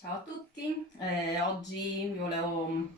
Ciao a tutti, oggi volevo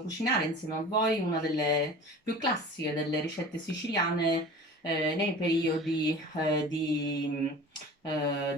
cucinare insieme a voi una delle più classiche delle ricette siciliane nei periodi di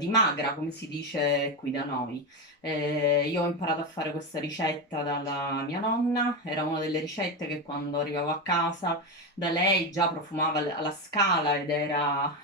magra, come si dice qui da noi. Io ho imparato a fare questa ricetta dalla mia nonna, era una delle ricette che quando arrivavo a casa da lei già profumava alla scala ed era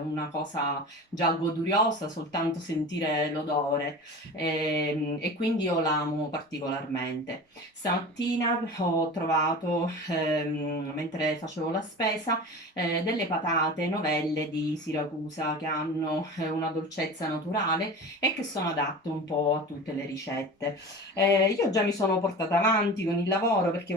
una cosa già goduriosa soltanto sentire l'odore e quindi io l'amo particolarmente. Stamattina ho trovato, mentre facevo la spesa, delle patate novelle di Siracusa che hanno una dolcezza naturale e che sono adatte un po' a tutte le ricette. Io già mi sono portata avanti con il lavoro perché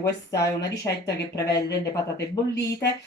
questa è una ricetta che prevede delle patate bollite,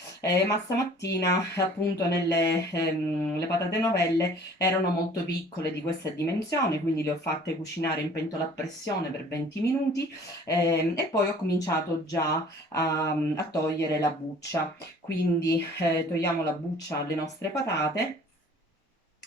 ma stamattina appunto le patate novelle erano molto piccole di questa dimensione, quindi le ho fatte cucinare in pentola a pressione per 20 minuti e poi ho cominciato già a togliere la buccia. Quindi togliamo la buccia alle nostre patate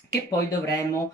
che poi dovremo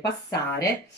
passare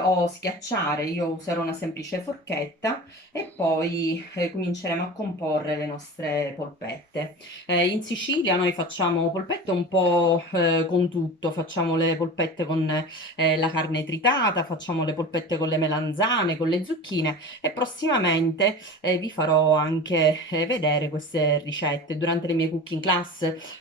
o schiacciare. Io userò una semplice forchetta e poi cominceremo a comporre le nostre polpette. In Sicilia noi facciamo polpette un po' con tutto, facciamo le polpette con la carne tritata, facciamo le polpette con le melanzane, con le zucchine e prossimamente vi farò anche vedere queste ricette. Durante le mie cooking class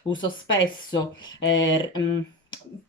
uso spesso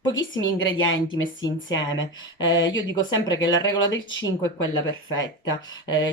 pochissimi ingredienti messi insieme. Io dico sempre che la regola del 5 è quella perfetta.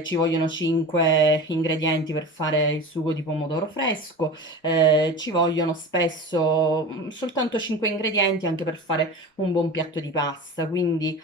Ci vogliono 5 ingredienti per fare il sugo di pomodoro fresco, ci vogliono spesso soltanto 5 ingredienti anche per fare un buon piatto di pasta, quindi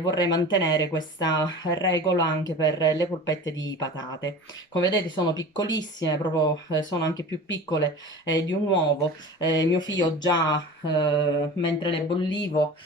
vorrei mantenere questa regola anche per le polpette di patate. Come vedete sono piccolissime, proprio sono anche più piccole di un uovo. Mio figlio già mentre le bollivo,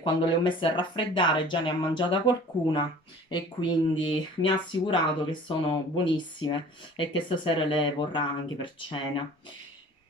quando le ho messe a raffreddare, già ne ha mangiata qualcuna e quindi mi ha assicurato che sono buonissime e che stasera le vorrà anche per cena.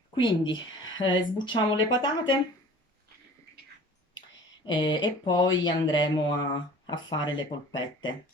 Quindi sbucciamo le patate e poi andremo a fare le polpette.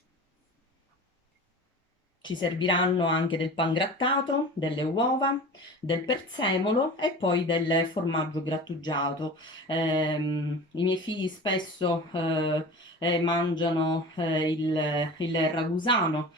Ci serviranno anche del pangrattato, delle uova, del prezzemolo e poi del formaggio grattugiato. I miei figli spesso mangiano il ragusano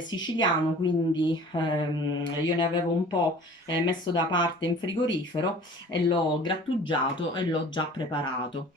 siciliano, quindi io ne avevo un po' messo da parte in frigorifero e l'ho grattugiato e l'ho già preparato.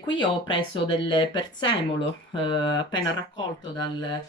Qui ho preso del prezzemolo appena raccolto dal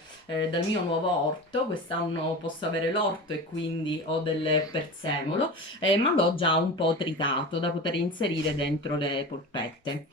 mio nuovo orto. Quest'anno posso avere l'orto e quindi ho del prezzemolo, ma l'ho già un po' tritato da poter inserire dentro le polpette.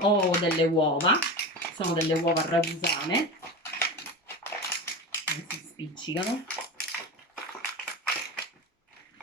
Ho delle uova, sono delle uova ragusane, che si spiccicano.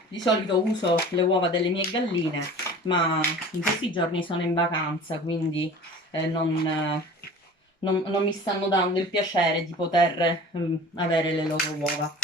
Di solito uso le uova delle mie galline, ma in questi giorni sono in vacanza, quindi non mi stanno dando il piacere di poter avere le loro uova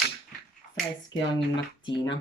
fresche ogni mattina.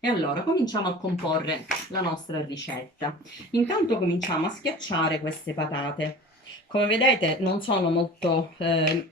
E allora cominciamo a comporre la nostra ricetta. Intanto cominciamo a schiacciare queste patate. Come vedete non sono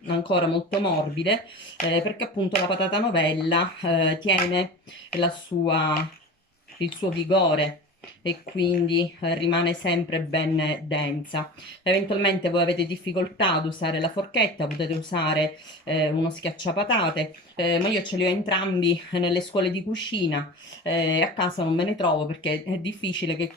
ancora molto morbide perché appunto la patata novella tiene il suo vigore e quindi rimane sempre ben densa. Eventualmente voi avete difficoltà ad usare la forchetta, potete usare uno schiacciapatate, ma io ce li ho entrambi nelle scuole di cucina. A casa non me ne trovo perché è difficile che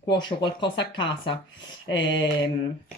cuocio qualcosa a casa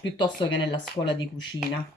piuttosto che nella scuola di cucina.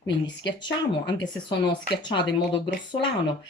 Quindi schiacciamo, anche se sono schiacciate in modo grossolano,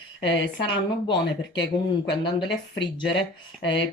saranno buone perché comunque andandole a friggere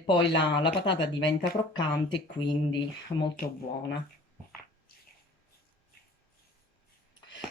poi la patata diventa croccante e quindi molto buona.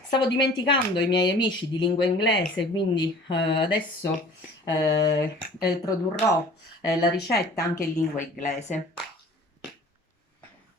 Stavo dimenticando i miei amici di lingua inglese, quindi adesso produrrò la ricetta anche in lingua inglese.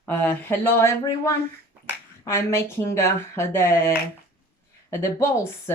Hello everyone, I'm making the balls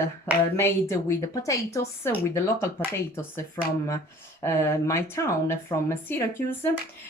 made with the potatoes, with the local potatoes from my town, from Syracuse,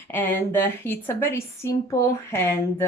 and it's a very simple and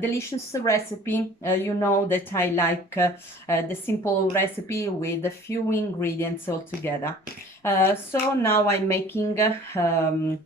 delicious recipe. You know that I like the simple recipe with a few ingredients all together. So now I'm making the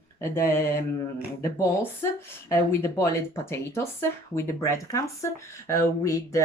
balls with the boiled potatoes, with the breadcrumbs, with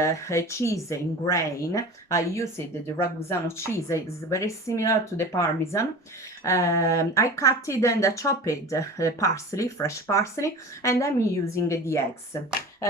cheese in grain. I use it, the Ragusano cheese is very similar to the Parmesan. I cut it and I chopped parsley, fresh parsley, and I'm using the eggs.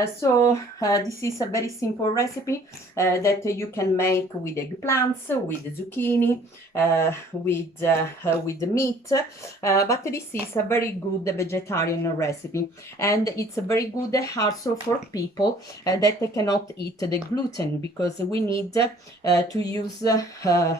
So this is a very simple recipe that you can make with eggplants, with zucchini, with meat, but this is a very good vegetarian recipe, and it's very good also for people that cannot eat the gluten, because we need to use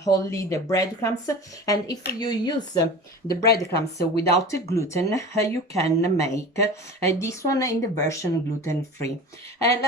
only the breadcrumbs, and if you use the breadcrumbs without gluten, you can make this one in the version gluten free.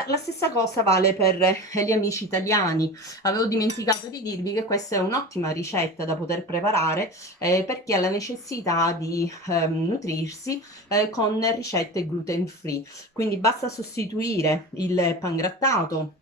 La stessa cosa vale per gli amici italiani. Avevo dimenticato di dirvi che questa è un'ottima ricetta da poter preparare per chi ha la necessità di nutrirsi con ricette gluten free. Quindi basta sostituire il pangrattato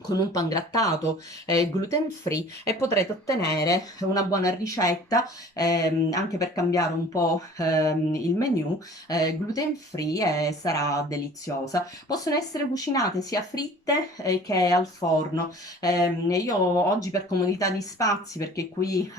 con un pangrattato gluten free e potrete ottenere una buona ricetta, anche per cambiare un po' il menu, gluten free, e sarà deliziosa. Possono essere cucinate sia fritte che al forno. Io oggi, per comodità di spazi, perché qui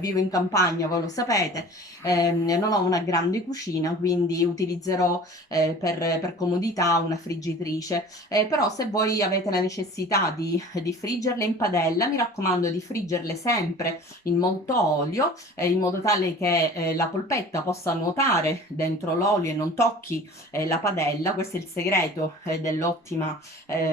vivo in campagna, voi lo sapete, non ho una grande cucina, quindi utilizzerò per comodità una friggitrice, però se voi avete la necessità di friggerle in padella, mi raccomando di friggerle sempre in molto olio, in modo tale che la polpetta possa nuotare dentro l'olio e non tocchi la padella. Questo è il segreto dell'ottima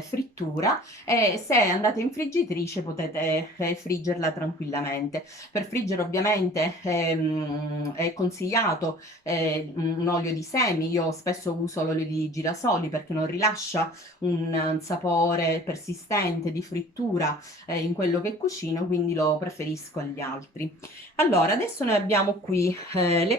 frittura, e se andate in friggitrice potete friggerla tranquillamente. Per friggere ovviamente è consigliato un olio di semi. Io spesso uso l'olio di girasoli perché non rilascia un sapore persistente di frittura in quello che cucino, quindi lo preferisco agli altri. Allora, adesso noi abbiamo qui le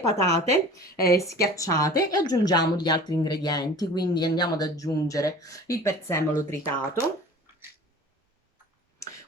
patate schiacciate, e aggiungiamo gli altri ingredienti. Quindi andiamo ad aggiungere il prezzemolo tritato.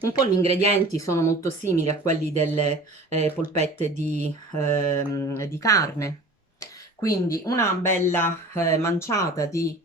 Un po' gli ingredienti sono molto simili a quelli delle polpette di carne, quindi una bella manciata di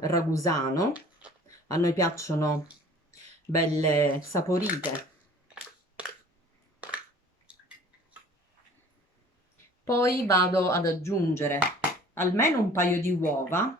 ragusano. A noi piacciono belle saporite. Poi vado ad aggiungere almeno un paio di uova.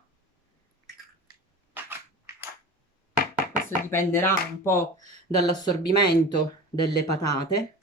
Questo dipenderà un po' dall'assorbimento delle patate.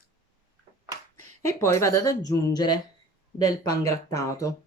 E poi vado ad aggiungere del pangrattato,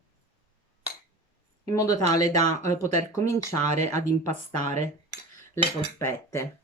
in modo tale da poter cominciare ad impastare le polpette.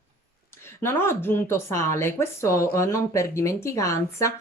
Non ho aggiunto sale, questo non per dimenticanza,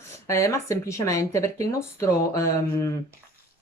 ma semplicemente perché il nostro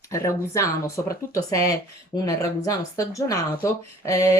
ragusano, soprattutto se è un ragusano stagionato,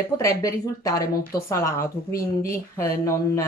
potrebbe risultare molto salato, quindi non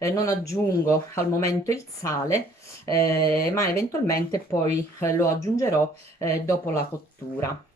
aggiungo al momento il sale, ma eventualmente poi lo aggiungerò dopo la cottura.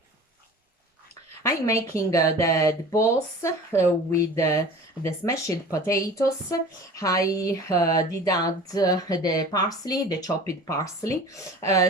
I'm making the balls with the smashed potatoes. I did add the parsley, the chopped parsley,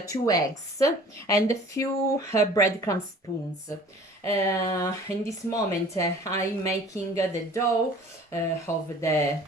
2 eggs, and a few breadcrumb spoons. In this moment, I'm making the dough of the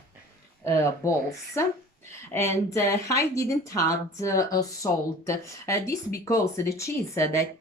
balls. And I didn't add salt. This because the cheese that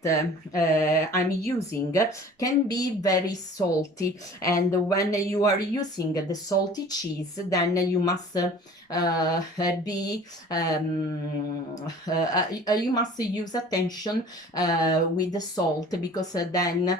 I'm using can be very salty, and when you are using the salty cheese, then you must you must use attention with the salt, because then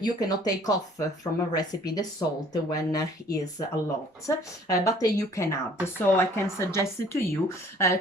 you cannot take off from a recipe the salt when is a lot, but you can add. So I can suggest suggest to you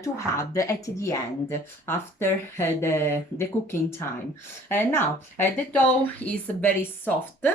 to add at the end after the cooking time. Now the dough is very soft,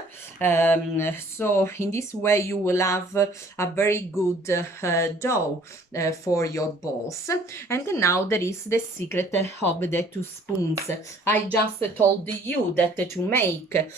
so in this way you will have a very good dough for your balls. And now there is the secret of the 2 spoons. I just told you that to make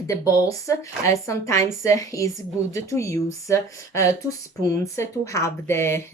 the balls, sometimes is good to use 2 spoons to have the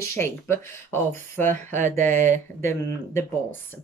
shape of the balls.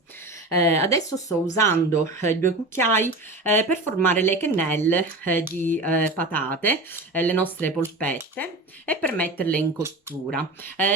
Adesso sto usando 2 cucchiai per formare le quenelle di patate, le nostre polpette, e per metterle in cottura.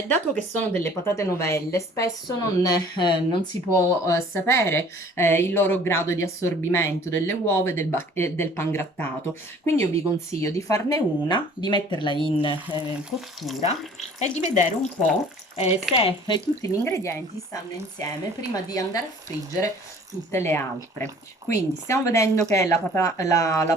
Dato che sono delle patate novelle, spesso non si può sapere il loro grado di assorbimento delle uova e del pangrattato, quindi io vi consiglio di farne una, di metterla in cottura e di vedere un po' se tutti gli ingredienti stanno insieme prima di andare a friggere tutte le altre. Quindi stiamo vedendo che la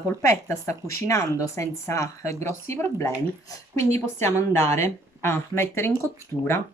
polpetta sta cucinando senza grossi problemi, quindi possiamo andare a mettere in cottura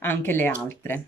anche le altre.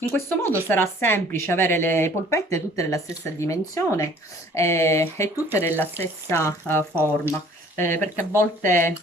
In questo modo sarà semplice avere le polpette tutte della stessa dimensione e tutte della stessa forma. Perché a volte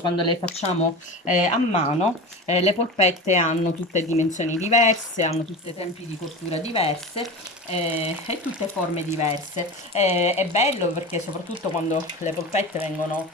quando le facciamo a mano le polpette hanno tutte dimensioni diverse, hanno tutti tempi di cottura diverse e tutte forme diverse. È bello perché soprattutto quando le polpette vengono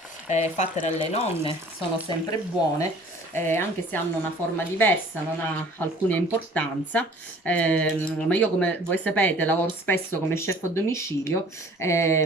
fatte dalle nonne sono sempre buone, anche se hanno una forma diversa non ha alcuna importanza, ma io, come voi sapete, lavoro spesso come chef a domicilio e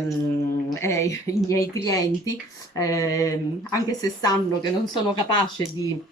i miei clienti, anche se sanno che non sono capace di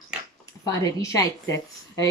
fare ricette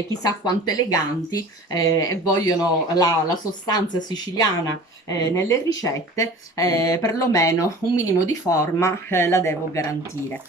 chissà quanto eleganti e vogliono la sostanza siciliana nelle ricette, perlomeno un minimo di forma la devo garantire.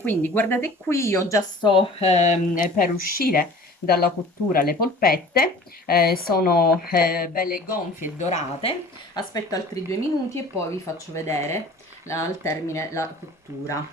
Quindi guardate qui, io già sto per uscire dalla cottura le polpette, sono belle gonfie e dorate. Aspetto altri 2 minuti e poi vi faccio vedere al termine la cottura.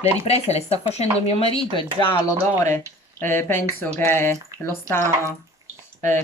Le riprese le sta facendo mio marito e già l'odore penso che lo sta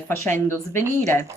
facendo svenire.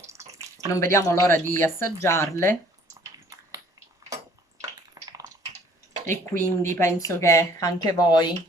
Non vediamo l'ora di assaggiarle e quindi penso che anche voi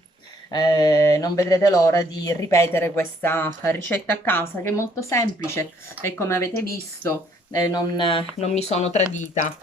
non vedrete l'ora di ripetere questa ricetta a casa, che è molto semplice e, come avete visto, non mi sono tradita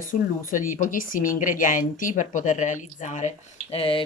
sull'uso di pochissimi ingredienti per poter realizzare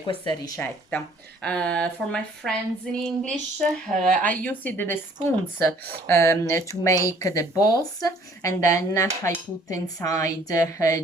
questa ricetta. For my friends in English, I used the spoons to make the balls, and then I put inside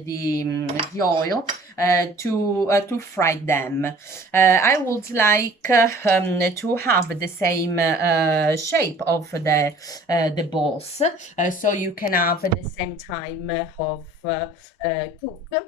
the oil to fry them. I would like to have the same shape of the balls, so you can have the same time of cook.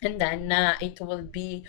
And then it will be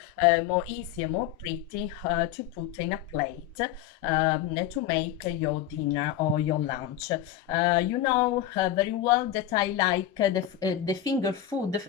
more easy and more pretty to put in a plate to make your dinner or your lunch. You know very well that I like the finger food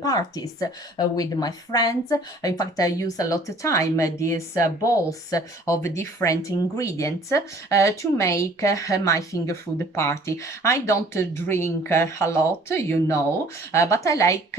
parties with my friends. In fact, I use a lot of time these balls of different ingredients to make my finger food party. I don't drink a lot, you know, but I like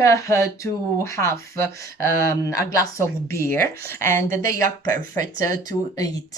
to have a glass of beer, and they are perfect to eat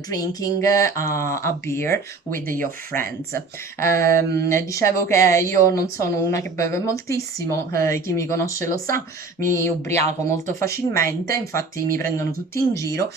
drinking a beer with your friends. Dicevo che io non sono una che beve moltissimo, chi mi conosce lo sa, mi ubriaco molto facilmente, infatti mi prendono tutti in giro,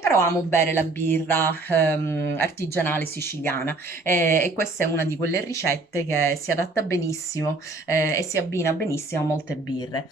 però amo bere la birra artigianale siciliana e questa è una di quelle ricette che si adatta benissimo e si abbina benissimo a molte birre.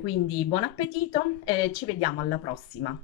Quindi buon appetito e ci vediamo alla prossima.